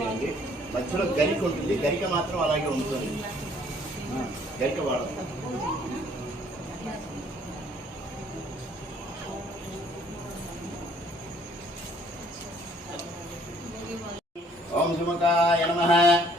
చేయండి. మధ్యలో గరిక ఉంటుంది, గరిక మాత్రం అలాగే ఉంటుంది, గరిక వాడదు. ఓం సుముఖాయ నమః.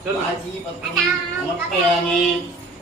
కాశీపత్రం సమర్పయామి.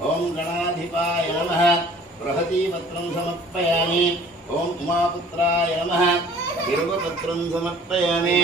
ఓం గణాధిపాయ నమః. బృహదీపత్రం సమర్పయామి. ఓం ఉమాపుత్రాయ నమః. బిల్వపత్రం సమర్పయామి.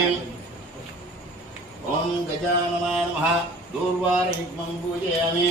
ఓం గజాననాయ నమః. దూర్వారయుగ్మం పూజయామి.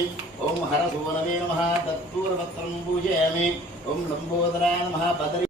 ఓం హరసూనవే నమః. దత్తూరపత్రం పూజయామి. ఓం లంబోదరాయ నమః. బదరి.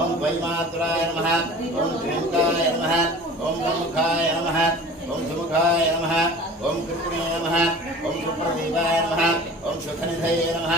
ఓం వైమాత్రాయ నమః. ఓం త్రిముఖాయ నమః. ఓం నముఖాయ నమః. ఓం సుముఖాయ నమః. ఓం కృష్ణే నమః. ఓం సుప్రదీపాయ నమః. ఓం సుఖనిధయే నమః.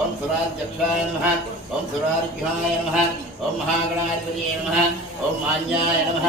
ఓం సురాధ్యక్షాయ నమః. ఓం సురార్ఘ్యాయ నమః. ఓం మహాగణాధిపతయే నమః. ఓం మాన్యాయ నమః.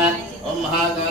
ఓం మహాకాళ